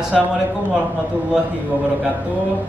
Assalamualaikum warahmatullahi wabarakatuh.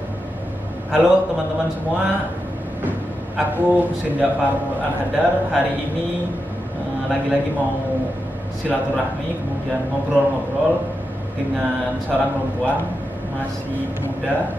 Halo teman-teman semua, aku Husin Jafar Al-Hadar. Hari ini lagi-lagi mau silaturahmi, kemudian ngobrol-ngobrol dengan seorang perempuan masih muda,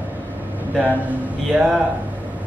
dan dia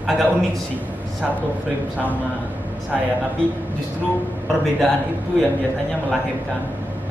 agak unik sih, satu frame sama saya, tapi justru perbedaan itu yang biasanya melahirkan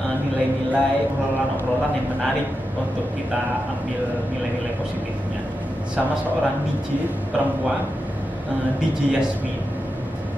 nilai-nilai obrolan-obrolan yang menarik untuk kita ambil nilai-nilai positifnya. Sama seorang DJ perempuan, DJ Yasmin.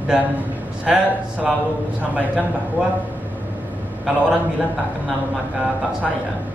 Dan saya selalu sampaikan bahwa kalau orang bilang tak kenal maka tak sayang,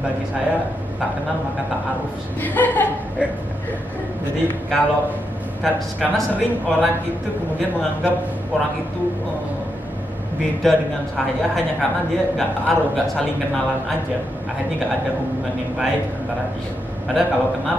bagi saya tak kenal maka tak aruf sih. Jadi karena sering orang itu kemudian menganggap orang itu beda dengan saya hanya karena dia nggak taruh, nggak saling kenalan aja, akhirnya nggak ada hubungan yang baik antara dia. Padahal kalau kenal,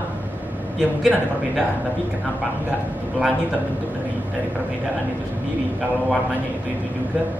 ya mungkin ada perbedaan, tapi kenapa enggak? Pelangi terbentuk dari perbedaan itu sendiri. Kalau warnanya itu juga,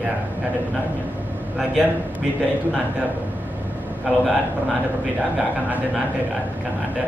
ya nggak ada gunanya. Lagian beda itu nada kok. Kalau pernah ada perbedaan, nggak akan ada nada, nggak akan ada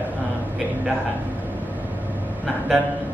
keindahan. Nah, dan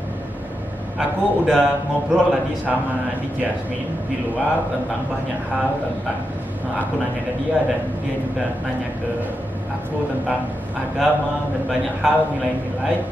aku udah ngobrol tadi sama di Jasmine di luar tentang banyak hal, tentang aku nanya ke dia dan dia juga nanya ke aku tentang agama dan banyak hal, nilai-nilai.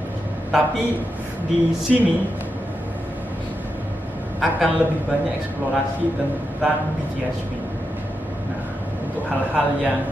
Tapi di sini akan lebih banyak eksplorasi tentang di Jasmine. Nah, untuk hal-hal yang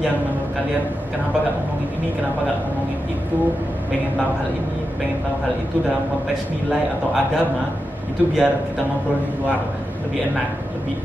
menurut kalian kenapa gak ngomongin ini, kenapa gak ngomongin itu, pengen tahu hal ini, pengen tahu hal itu dalam konteks nilai atau agama, itu biar kita ngobrol di luar lebih enak, lebih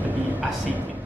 asik gitu.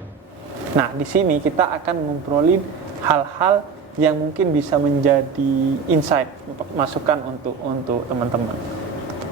Nah, di sini kita akan ngobrolin hal-hal yang mungkin bisa menjadi insight, masukan untuk teman-teman.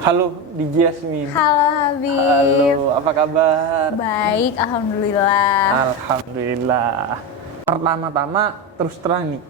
Halo DJ Yasmin. Halo Habib. Halo, apa kabar? Baik, alhamdulillah. Alhamdulillah. Pertama-tama terus terang nih,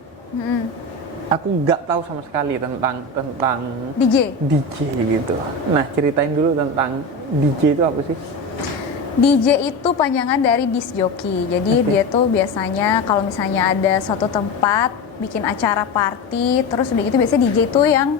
aku nggak tahu sama sekali tentang DJ gitu. Nah, ceritain dulu tentang DJ itu apa sih? DJ itu panjangan dari disc jockey. Jadi dia tuh biasanya kalau misalnya ada suatu tempat bikin acara party, terus udah gitu biasanya DJ itu yang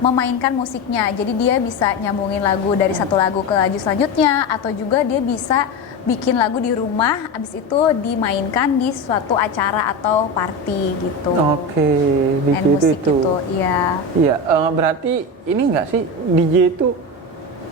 memainkan musiknya. Jadi dia bisa nyambungin lagu dari satu lagu ke lagu selanjutnya, atau juga dia bisa bikin lagu di rumah, abis itu dimainkan di suatu acara atau party gitu. Oke, DJ musik itu. Iya. Iya, berarti ini nggak sih DJ itu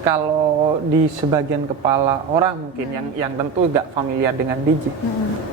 kalau di sebagian kepala orang mungkin yang tentu nggak familiar dengan DJ,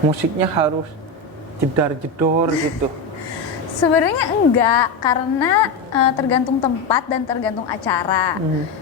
musiknya harus jedar-jedor gitu. Sebenarnya enggak, karena tergantung tempat dan tergantung acara.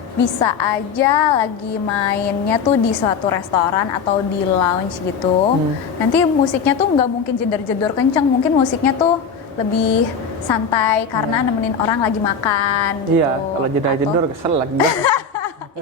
Bisa aja lagi mainnya tuh di suatu restoran atau di lounge gitu. Nanti musiknya tuh nggak mungkin jedar-jedor kenceng, mungkin musiknya tuh lebih santai karena nemenin orang lagi makan gitu. Iya, kalau jedar-jedor kesel lagi.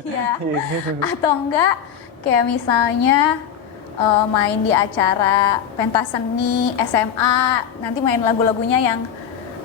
Iya. Atau enggak kayak misalnya main di acara pentas seni SMA, nanti main lagu-lagunya yang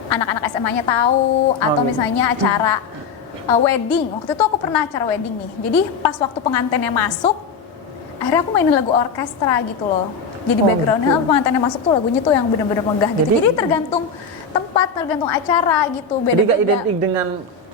anak-anak SMA-nya tahu, atau misalnya acara wedding. Waktu itu aku pernah acara wedding nih. Jadi pas waktu pengantinnya masuk, akhirnya aku mainin lagu orkestra gitu loh. Jadi backgroundnya pengantinnya masuk tuh lagunya tuh yang bener-bener megah gitu. Jadi tergantung tempat, tergantung acara gitu. Jadi gak identik dengan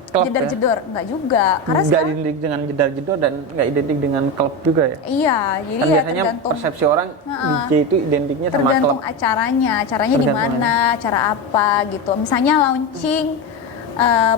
klub jedar-jedor, ya? Enggak juga. Karena nggak identik dengan jedar-jedor dan nggak identik dengan klub juga ya? Iya, jadi kan ya biasanya tergantung persepsi orang DJ itu identiknya sama klub. Tergantung acaranya di mana, acara apa gitu. Misalnya launching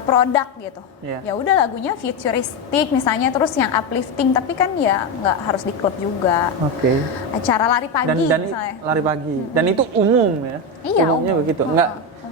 produk gitu. Ya udah lagunya futuristik misalnya, terus yang uplifting, tapi kan ya nggak harus di klub juga. Oke. Acara lari pagi dan misalnya. Lari pagi. Dan itu umum ya? Iya, umumnya umum. begitu.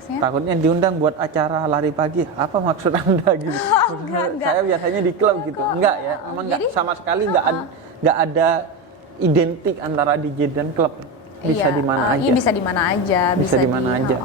Takutnya diundang buat acara lari pagi. Apa maksud Anda gitu? Enggak. Saya biasanya di klub gitu. Enggak ya? Memang enggak sama sekali enggak ada identik antara DJ dan klub. Bisa di mana aja. Iya, bisa di mana aja. Bisa di mana aja.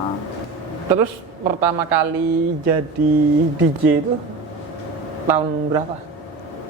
Terus pertama kali jadi DJ itu tahun berapa?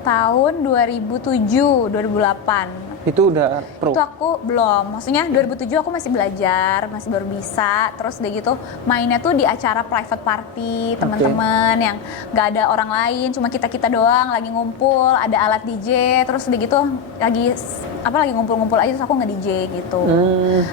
Tahun 2007, 2008. Itu udah pro? Itu aku belum, maksudnya 2007 aku masih belajar, masih baru bisa. Terus udah gitu mainnya tuh di acara private party, teman-teman yang gak ada orang lain, cuma kita doang lagi ngumpul, ada alat DJ. Terus udah gitu lagi ngumpul-ngumpul aja, terus aku nge-DJ gitu.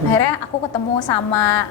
Akhirnya aku ketemu sama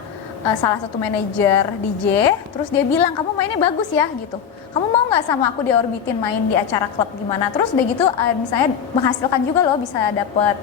salah satu manajer DJ, terus dia bilang, kamu mainnya bagus ya gitu, kamu mau nggak sama aku diorbitin main di acara klub gimana. Terus udah gitu misalnya menghasilkan juga loh, bisa dapet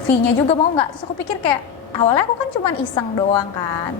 fee-nya juga, mau nggak. Terus aku pikir kayak awalnya aku kan cuma iseng doang kan.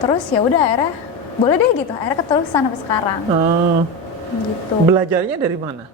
Terus ya udah akhirnya boleh deh gitu, akhirnya keterusan sampai sekarang. Gitu. Belajarnya dari mana?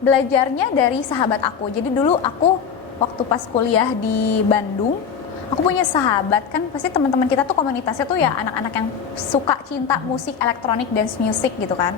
Belajarnya dari sahabat aku. Jadi dulu aku waktu pas kuliah di Bandung, aku punya sahabat, kan pasti teman-teman kita tuh komunitasnya tuh ya anak-anak yang suka cinta musik elektronik, dance music gitu kan.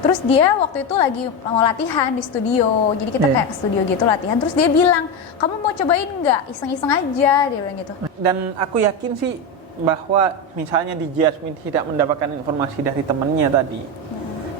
Terus dia waktu itu lagi mau latihan di studio, jadi kita kayak ke studio gitu latihan. Terus dia bilang, kamu mau cobain nggak, iseng-iseng aja, dia bilang gitu. Dan aku yakin sih bahwa misalnya di Jasmine tidak mendapatkan informasi dari temennya tadi,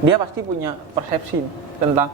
dia pasti punya persepsi tentang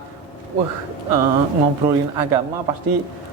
ngobrolin agama pasti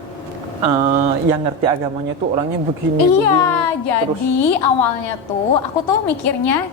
yang ngerti agamanya tuh orangnya begini. Iya, begini. jadi awalnya tuh aku tuh mikirnya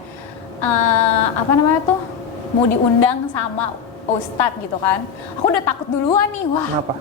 mau diundang sama ustadz gitu kan. Aku udah takut duluan nih,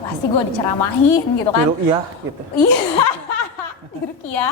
pasti gue diceramahin gitu kan. Iya gitu. Iya. Rukiah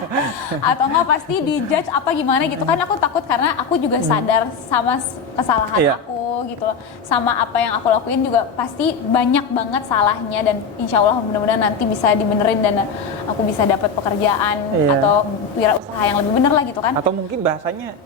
atau enggak pasti dijudge apa gimana gitu kan. Aku takut karena aku juga sadar sama kesalahan aku gitu loh, sama apa yang aku lakuin juga pasti banyak banget salahnya, dan insya Allah mudah-mudahan nanti bisa dibenerin dan aku bisa dapat pekerjaan atau wirausaha yang lebih bener lah gitu kan. Atau mungkin bahasanya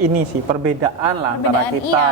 ini sih perbedaan lah antara kita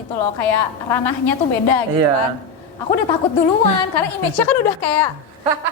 gitu loh, kayak ranahnya tuh beda gitu kan. Aku udah takut duluan karena image-nya kan udah kayak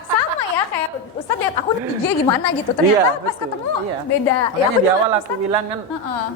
sama ya, kayak Ustadz lihat aku DJ gimana gitu, ternyata pas ketemu beda. Makanya ya, di awal aku bilang kan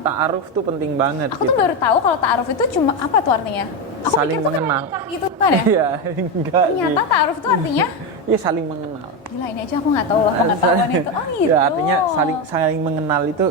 ta'aruf tuh penting banget. Aku tuh baru tahu kalau ta'aruf itu cuma apa tuh artinya? Aku saling mengenal gitu kan ya? Iya, enggak. Ternyata ta'aruf itu artinya iya saling mengenal. Gila, ini aja aku nggak tahu loh pengetahuan itu. Oh gitu. Ya, artinya saling mengenal itu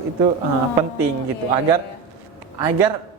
penting gitu, agar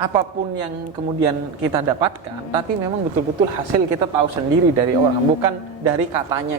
apapun yang kemudian kita dapatkan, tapi memang betul-betul hasil kita tahu sendiri dari orang, bukan dari katanya.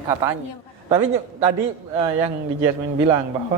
Tapi tadi yang di Jasmine bilang bahwa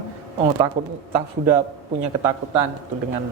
sudah punya ketakutan itu dengan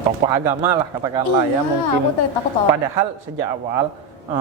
tokoh agama lah katakanlah mungkin. Padahal sejak awal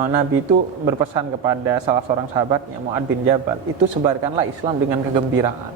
Nabi itu berpesan kepada salah seorang sahabatnya, Mu'ad bin Jabal, itu sebarkanlah Islam dengan kegembiraan.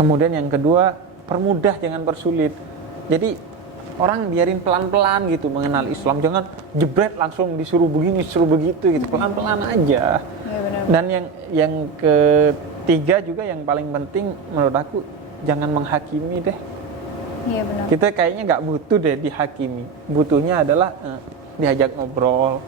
Kemudian yang kedua, permudah jangan persulit. Jadi orang biarin pelan-pelan gitu mengenal Islam, jangan jebret langsung disuruh begini, disuruh begitu gitu, pelan-pelan aja. Dan yang ketiga juga yang paling penting menurut aku, jangan menghakimi deh. Iya benar. Kita kayaknya nggak butuh deh dihakimi, butuhnya adalah diajak ngobrol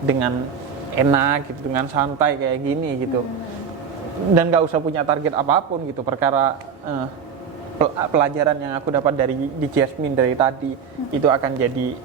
dengan enak gitu, dengan santai kayak gini gitu. Dan nggak usah punya target apapun gitu, perkara pelajaran yang aku dapat di Jasmine dari tadi itu akan jadi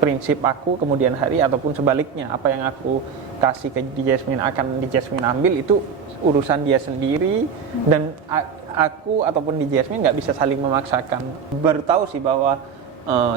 prinsip aku kemudian hari, ataupun sebaliknya apa yang aku kasih ke Jasmine akan Jasmine ambil, itu urusan dia sendiri. Dan aku ataupun Jasmine nggak bisa saling memaksakan. Baru tahu sih bahwa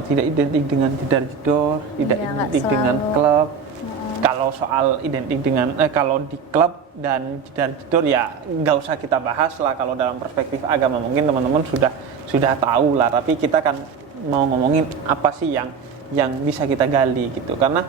tidak identik dengan jedar-jedor, tidak identik dengan klub. Kalau soal identik dengan kalau di klub dan jedar-jedor ya nggak usah kita bahas lah. Kalau dalam perspektif agama mungkin teman-teman sudah tahu lah. Tapi kita kan mau ngomongin apa sih yang bisa kita gali gitu. Karena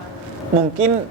mungkin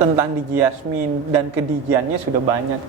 tentang di Jasmine dan kedijiannya sudah banyak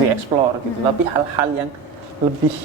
dieksplor gitu. Tapi hal-hal yang lebih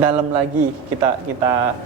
dalam lagi kita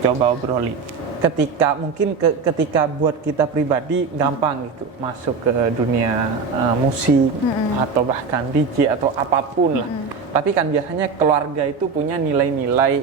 coba obrolin. Ketika buat kita pribadi gampang gitu masuk ke dunia musik atau bahkan DJ atau apapun lah. Tapi kan biasanya keluarga itu punya nilai-nilai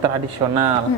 tradisional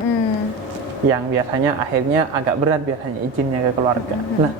yang biasanya akhirnya agak berat biasanya izinnya ke keluarga. Nah,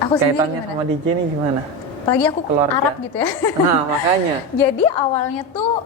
aku kaitannya sama DJ ini gimana? Apalagi aku keluarga Arab gitu ya. Nah, makanya. Jadi awalnya tuh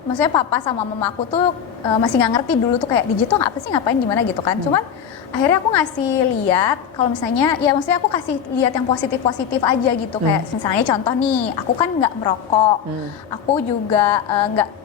maksudnya papa sama mama aku tuh masih nggak ngerti dulu tuh kayak DJ tuh apa sih, ngapain gimana gitu kan. Cuman akhirnya aku ngasih lihat kalau misalnya ya maksudnya aku kasih lihat yang positif aja gitu. Kayak misalnya contoh nih, aku kan nggak merokok, aku juga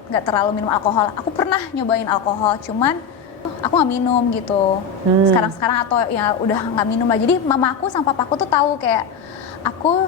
nggak terlalu minum alkohol. Aku pernah nyobain alkohol, cuman aku nggak minum gitu. Sekarang atau ya udah nggak minum lah. Jadi mamaku sama papaku tuh tahu kayak aku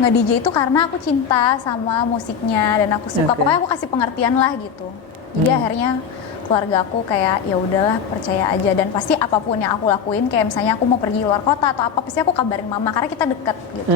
nge-DJ itu karena aku cinta sama musiknya dan aku suka. Pokoknya aku kasih pengertian lah gitu. Jadi akhirnya keluarga aku kayak ya udahlah percaya aja, dan pasti apapun yang aku lakuin, kayak misalnya aku mau pergi luar kota atau apa, pasti aku kabarin mama karena kita deket gitu.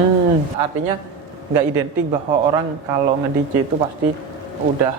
Artinya nggak identik bahwa orang kalau nge-DJ itu pasti udah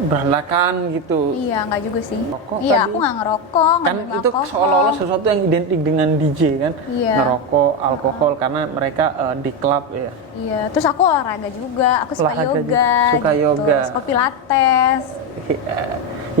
berandakan gitu. Iya, nggak juga sih. Rokok Iya, tadi. aku nggak ngerokok, nggak Kan minum itu alkohol. seolah-olah sesuatu yang identik dengan DJ kan. Iya. Ngerokok, alkohol, karena mereka di klub ya. Iya, terus aku olahraga juga, aku suka Olahraga yoga, juga. Suka gitu. yoga. Suka pilates.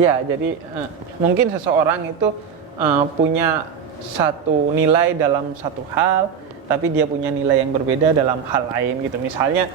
Ya, jadi mungkin seseorang itu punya satu nilai dalam satu hal, tapi dia punya nilai yang berbeda dalam hal lain gitu. Misalnya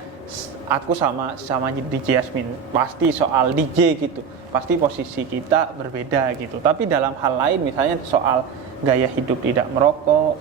aku sama DJ Yasmin, pasti soal DJ gitu, pasti posisi kita berbeda gitu. Tapi dalam hal lain, misalnya soal gaya hidup tidak merokok,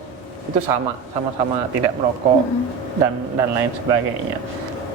itu sama-sama tidak merokok dan lain sebagainya.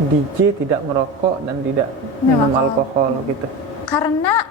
DJ tidak merokok dan tidak minum alkohol gitu. Karena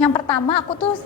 yang pertama aku tuh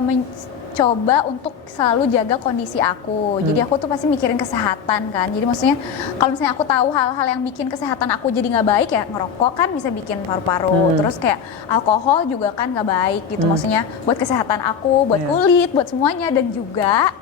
mencoba untuk selalu jaga kondisi aku. Jadi aku tuh pasti mikirin kesehatan kan. Jadi maksudnya kalau misalnya aku tahu hal-hal yang bikin kesehatan aku jadi nggak baik, ya ngerokok kan bisa bikin paru-paru. Terus kayak alkohol juga kan nggak baik gitu. Maksudnya buat kesehatan aku, buat kulit, buat semuanya, dan juga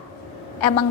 emang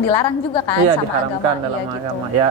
dilarang juga kan sama diharamkan agama. dalam Gitu. agama. Ya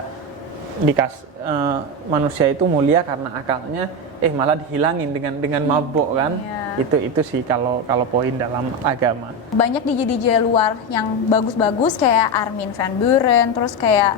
manusia itu mulia karena akalnya malah dihilangin dengan mabuk kan. Itu sih kalau poin dalam agama. Banyak DJ luar yang bagus-bagus kayak Armin van Buuren, terus kayak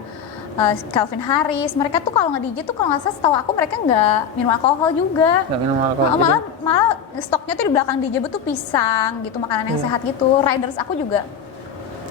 Calvin Harris. Mereka tuh kalau nge-DJ tuh kalau nggak salah setahu aku mereka nggak minum alkohol juga. Nggak minum alkohol. Malah stoknya tuh di belakang DJ tuh pisang gitu, makanan yang sehat gitu. Riders aku juga.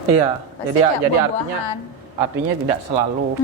Iya, Pasti jadi kayak artinya tidak selalu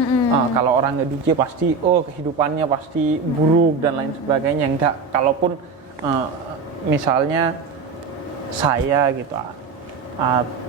kalau orang nge-DJ pasti kehidupannya pasti buruk dan lain sebagainya. Enggak, kalaupun misalnya saya gitu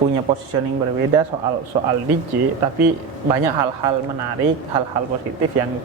punya positioning berbeda soal DJ, tapi banyak hal-hal menarik, hal-hal positif yang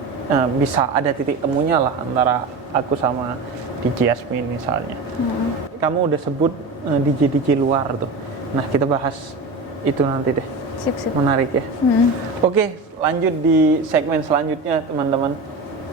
bisa ada titik temunya lah antara aku sama DJ Yasmin misalnya. Kamu udah sebut DJ luar tuh. Nah, kita bahas itu nanti deh. Sip. Menarik ya. Oke, lanjut di segmen selanjutnya teman-teman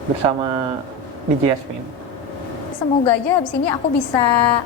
bersama DJ Yasmin. Semoga aja abis ini aku bisa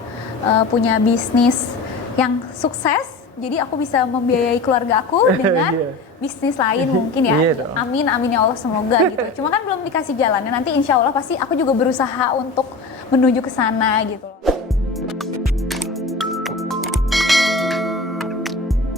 punya bisnis yang sukses. Jadi aku bisa membiayai keluarga aku dengan bisnis lain mungkin ya. Iya dong. Amin ya Allah, semoga gitu. Cuma kan belum dikasih jalannya. Nanti insya Allah pasti aku juga berusaha untuk menuju ke sana gitu.